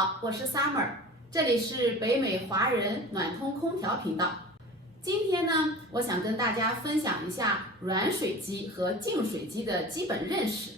好，我是 Summer， 这里是北美华人暖通空调频道。今天呢，我想跟大家分享一下软水机和净水机的基本认识。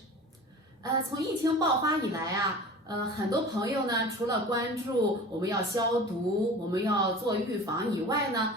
从疫情爆发以来啊，很多朋友呢，除了关注我们要消毒、我们要做预防以外呢，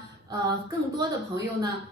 更多的朋友呢，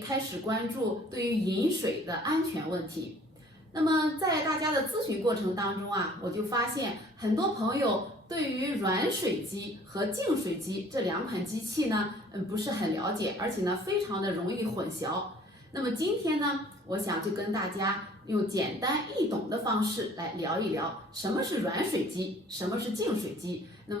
开始关注对于饮水的安全问题。那么在大家的咨询过程当中啊，我就发现很多朋友对于软水机和净水机这两款机器呢，不是很了解，而且呢非常的容易混淆。那么今天呢，我想就跟大家用简单易懂的方式来聊一聊什么是软水机，什么是净水机，那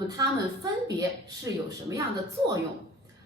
么它们分别是有什么样的作用。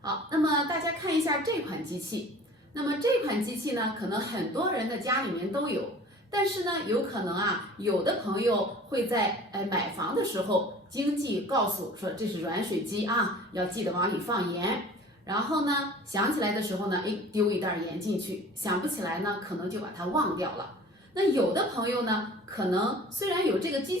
好，那么大家看一下这款机器。那么这款机器呢，可能很多人的家里面都有。但是呢，有可能啊，有的朋友会在买房的时候，经纪告诉说这是软水机啊，要记得往里放盐。然后呢，想起来的时候呢，丢一袋盐进去；想不起来呢，可能就把它忘掉了。那有的朋友呢，可能虽然有这个机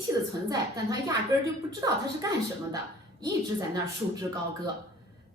器的存在，但他压根儿就不知道它是干什么的，一直在那儿束之高阁。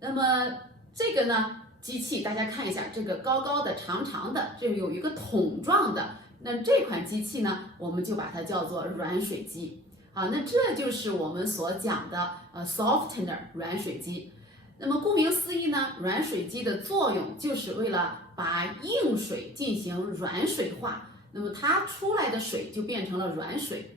那么这个呢，机器大家看一下，这个高高的、长长的，这有一个桶状的。那这款机器呢，我们就把它叫做软水机啊。那这就是我们所讲的softener 软水机。那么顾名思义呢，软水机的作用就是为了把硬水进行软水化，那么它出来的水就变成了软水。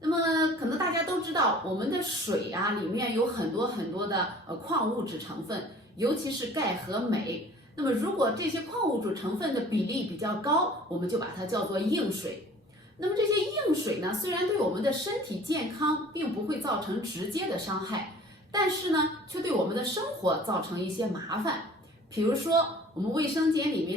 那么可能大家都知道，我们的水啊里面有很多很多的矿物质成分，尤其是钙和镁。那么如果这些矿物质成分的比例比较高，我们就把它叫做硬水。那么这些硬水呢，虽然对我们的身体健康并不会造成直接的伤害，但是呢，却对我们的生活造成一些麻烦。比如说，我们卫生间里面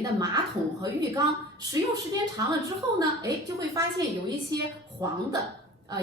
的马桶和浴缸，使用时间长了之后呢，就会发现有一些黄的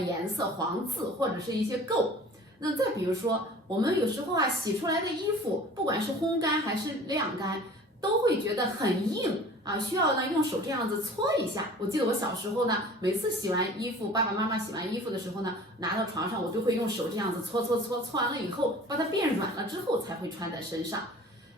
颜色、黄渍或者是一些垢。那再比如说，我们有时候啊洗出来的衣服，不管是烘干还是晾干，都会觉得很硬啊，需要呢用手这样子搓一下。我记得我小时候呢，每次洗完衣服，爸爸妈妈洗完衣服的时候呢，拿到床上我就会用手这样子搓，搓完了以后，把它变软了之后才会穿在身上。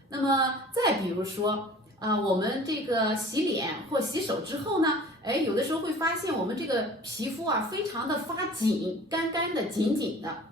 那么再比如说，我们这个洗脸或洗手之后呢，有的时候会发现我们这个皮肤啊非常的发紧，干干的、紧紧的。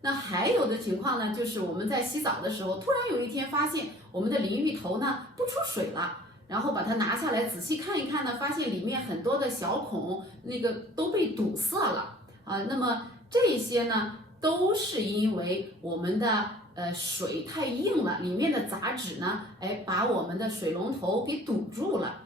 那还有的情况呢，就是我们在洗澡的时候，突然有一天发现我们的淋浴头呢不出水了，然后把它拿下来仔细看一看呢，发现里面很多的小孔那个都被堵塞了啊。那么这些呢，都是因为我们的水太硬了，里面的杂质呢，把我们的水龙头给堵住了。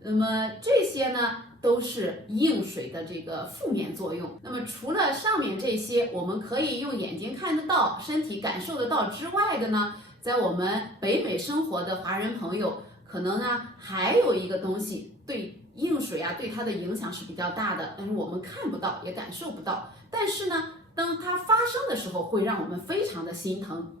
那么这些呢，都是硬水的这个负面作用。那么除了上面这些我们可以用眼睛看得到、身体感受得到之外的呢，在我们北美生活的华人朋友，可能呢还有一个东西对硬水啊对它的影响是比较大的，但是我们看不到也感受不到。但是呢，当它发生的时候，会让我们非常的心疼。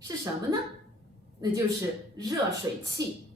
是什么呢？那就是热水器。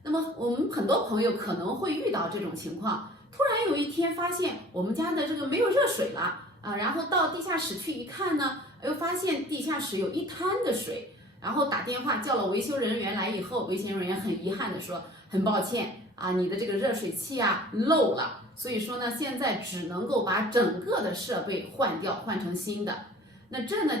那么我们很多朋友可能会遇到这种情况，突然有一天发现我们家的这个没有热水了啊，然后到地下室去一看呢，又发现地下室有一滩的水，然后打电话叫了维修人员来以后，维修人员很遗憾的说，很抱歉啊，你的这个热水器啊漏了，所以说呢，现在只能够把整个的设备换掉，换成新的。那这呢，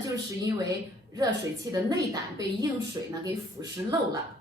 就是因为热水器的内胆被硬水呢给腐蚀漏了。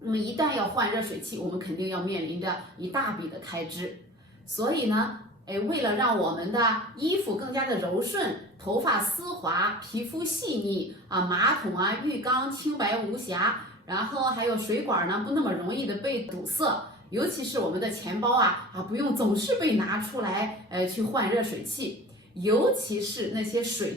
那么一旦要换热水器，我们肯定要面临着一大笔的开支。所以呢，为了让我们的衣服更加的柔顺，头发丝滑，皮肤细腻啊，马桶啊、浴缸清白无瑕，然后还有水管呢不那么容易的被堵塞，尤其是我们的钱包啊不用总是被拿出来去换热水器，尤其是那些水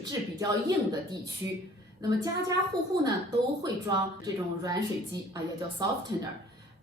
质比较硬的地区。那么家家户户呢都会装这种软水机啊，也叫 softener，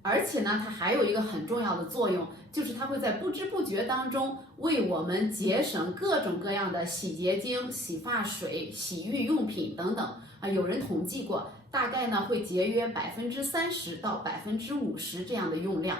而且呢它还有一个很重要的作用，就是它会在不知不觉当中为我们节省各种各样的洗洁精、洗发水、洗浴用品等等啊。有人统计过，大概呢会节约30%到50%这样的用量。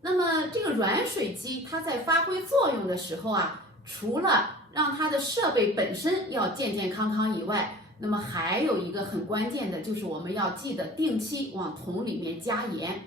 那么这个软水机它在发挥作用的时候啊，除了让它的设备本身要健健康康以外，那么还有一个很关键的就是我们要记得定期往桶里面加盐。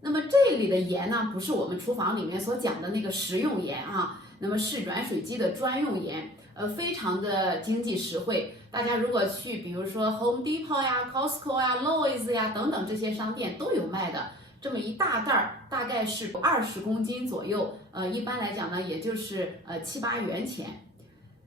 那么这里的盐呢，不是我们厨房里面所讲的那个食用盐啊，那么是软水机的专用盐，非常的经济实惠。大家如果去，比如说 Home Depot 呀、Costco 呀、Lowe's 呀等等这些商店都有卖的，这么一大袋儿，大概是20公斤左右，一般来讲呢，也就是7、8元钱。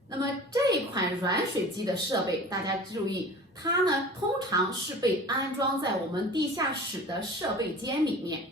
那么这款软水机的设备，大家注意。它呢，通常是被安装在我们地下室的设备间里面，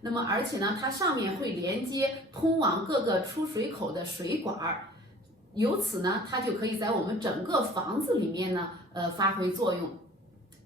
那么而且呢，它上面会连接通往各个出水口的水管儿，由此呢，它就可以在我们整个房子里面呢，发挥作用。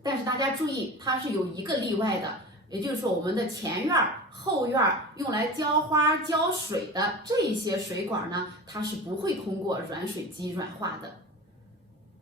但是大家注意，它是有一个例外的，也就是说我们的前院儿、后院儿用来浇花、浇水的这一些水管呢，它是不会通过软水机软化的。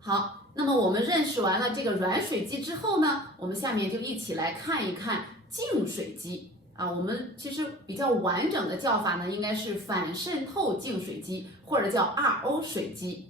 好，那么我们认识完了这个软水机之后呢，我们下面就一起来看一看净水机啊。我们其实比较完整的叫法呢，应该是反渗透净水机，或者叫 RO 水机。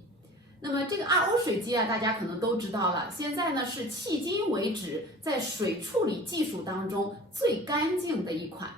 那么这个 RO 水机啊，大家可能都知道了，现在呢是迄今为止在水处理技术当中最干净的一款。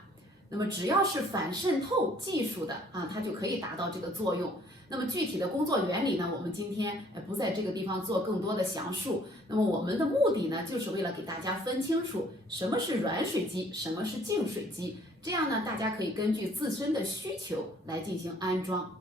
那么只要是反渗透技术的啊，它就可以达到这个作用。那么具体的工作原理呢，我们今天不在这个地方做更多的详述。那么我们的目的呢，就是为了给大家分清楚什么是软水机，什么是净水机，这样呢，大家可以根据自身的需求来进行安装。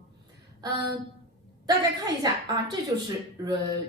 大家看一下啊，这就是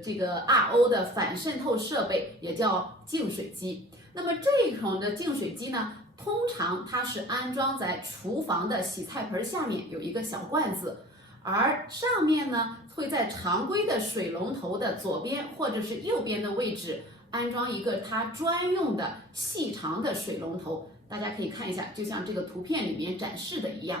这个 RO 的反渗透设备，也叫净水机。那么这种的净水机呢，通常它是安装在厨房的洗菜盆下面有一个小罐子。而上面呢，会在常规的水龙头的左边或者是右边的位置安装一个它专用的细长的水龙头。大家可以看一下，就像这个图片里面展示的一样。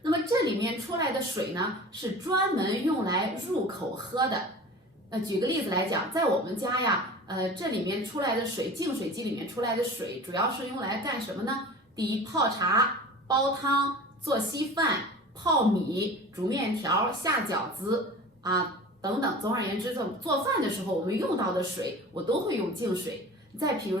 那么这里面出来的水呢，是专门用来入口喝的。举个例子来讲，在我们家呀，这里面出来的水，净水机里面出来的水，主要是用来干什么呢？第一，泡茶、煲汤、做稀饭。泡米、煮面条、下饺子啊等等，总而言之，做饭的时候我们用到的水，我都会用净水。再比如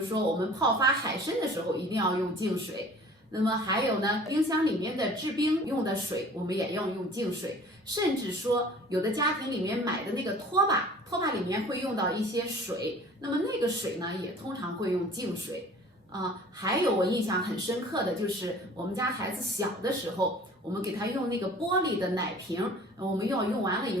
说，我们泡发海参的时候一定要用净水。那么还有呢，冰箱里面的制冰用的水，我们也要用净水。甚至说，有的家庭里面买的那个拖把里面会用到一些水，那么那个水呢，也通常会用净水啊。还有我印象很深刻的就是我们家孩子小的时候。我们给他用那个玻璃的奶瓶，我们要用完了以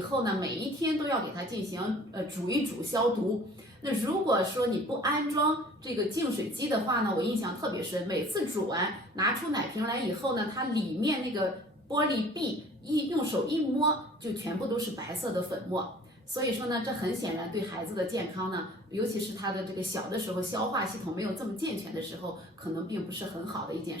后呢，每一天都要给他进行煮一煮消毒。那如果说你不安装这个净水机的话呢，我印象特别深，每次煮完拿出奶瓶来以后呢，它里面那个玻璃壁用手一摸，就全部都是白色的粉末。所以说呢，这很显然对孩子的健康呢，尤其是他的这个小的时候消化系统没有这么健全的时候，可能并不是很好的一件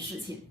事情。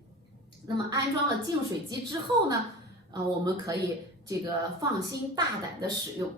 那么安装了净水机之后呢，我们可以这个放心大胆的使用。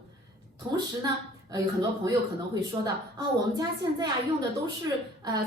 同时呢，有很多朋友可能会说到啊，我们家现在用的都是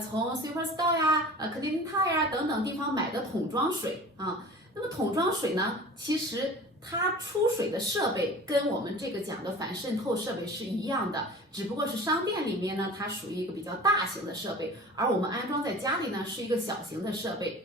从 Superstore 呀、Clean Tile 呀等等地方买的桶装水啊。那么桶装水呢，其实它出水的设备跟我们这个讲的反渗透设备是一样的，只不过是商店里面呢，它属于一个比较大型的设备，而我们安装在家里呢，是一个小型的设备。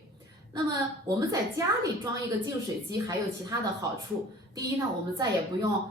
那么我们在家里装一个净水机还有其他的好处。第一呢，我们再也不用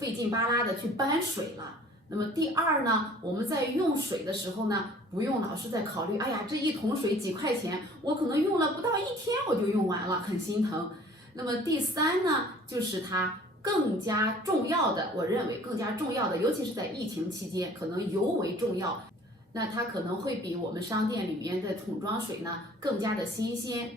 费劲巴拉的去搬水了。那么第二呢，我们在用水的时候呢，不用老是在考虑，哎呀，这一桶水几块钱，我可能用了不到1天我就用完了，很心疼。那么第三呢，就是它更加重要的，我认为更加重要的，尤其是在疫情期间，可能尤为重要。那它可能会比我们商店里面的桶装水呢更加的新鲜，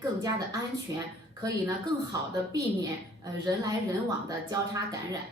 更加的安全，可以呢更好的避免人来人往的交叉感染。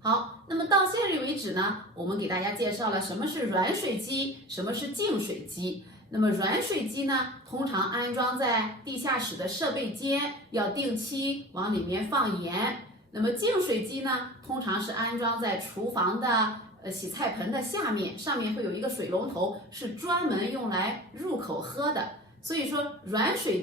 好，那么到现在为止呢，我们给大家介绍了什么是软水机，什么是净水机。那么软水机呢，通常安装在地下室的设备间，要定期往里面放盐。那么净水机呢，通常是安装在厨房的洗菜盆的下面，上面会有一个水龙头，是专门用来入口喝的。所以说，软水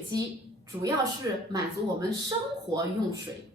机主要是满足我们生活用水。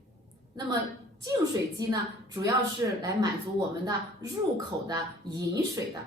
那么净水机呢，主要是来满足我们的入口的饮水的。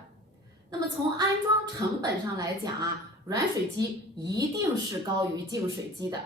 那么从安装成本上来讲啊，软水机一定是高于净水机的。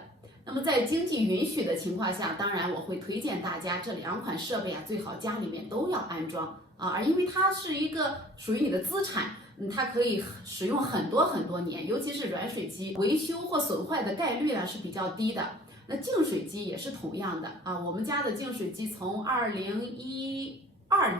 那么在经济允许的情况下，当然我会推荐大家这2款设备啊，最好家里面都要安装啊，因为它是一个属于你的资产，它可以使用很多年，尤其是软水机，维修或损坏的概率啊是比较低的。那净水机也是同样的啊，我们家的净水机从2012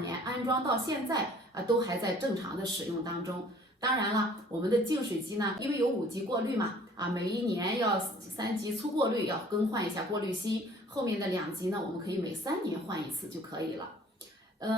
年安装到现在啊，都还在正常的使用当中。当然了，我们的净水机呢，因为有5级过滤嘛，每一年要3级粗过滤，要更换一下过滤芯，后面的2级呢，我们可以每3年换一次就可以了。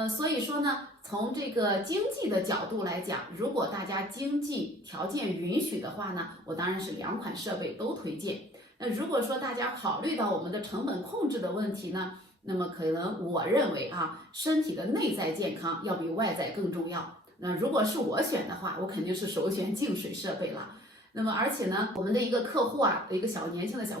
所以说呢，从这个经济的角度来讲，如果大家经济条件允许的话呢，我当然是2款设备都推荐。那如果说大家考虑到我们的成本控制的问题呢，那么可能我认为身体的内在健康要比外在更重要。那如果是我选的话，我肯定是首选净水设备了。那么而且呢，我们的一个客户一个年轻的小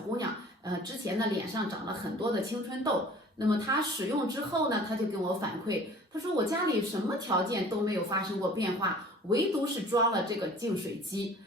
姑娘，之前呢脸上长了很多的青春痘。那么她使用之后呢，她就跟我反馈，她说我家里什么条件都没有发生过变化，唯独是装了这个净水机。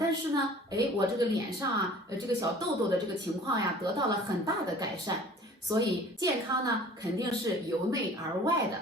但是呢，我这个脸上这个小痘痘的这个情况呀，得到了很大的改善。所以健康呢，肯定是由内而外的。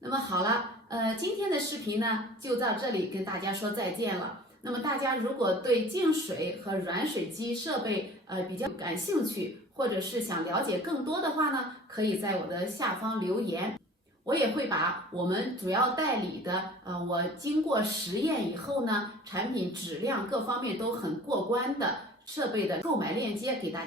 那么好了，今天的视频呢，就到这里跟大家说再见了。那么大家如果对净水和软水机设备比较感兴趣，或者是想了解更多的话呢，可以在我的下方留言，我也会把我们主要代理的我经过实验以后呢，产品质量各方面都很过关的设备的购买链接给大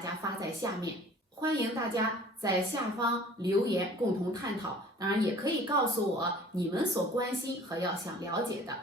家发在下面，欢迎大家在下方留言共同探讨，当然也可以告诉我你们所关心和要想了解的。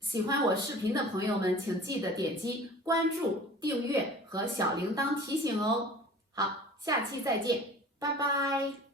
喜欢我视频的朋友们，请记得点击关注、订阅和小铃铛提醒哦。好，下期再见，拜拜。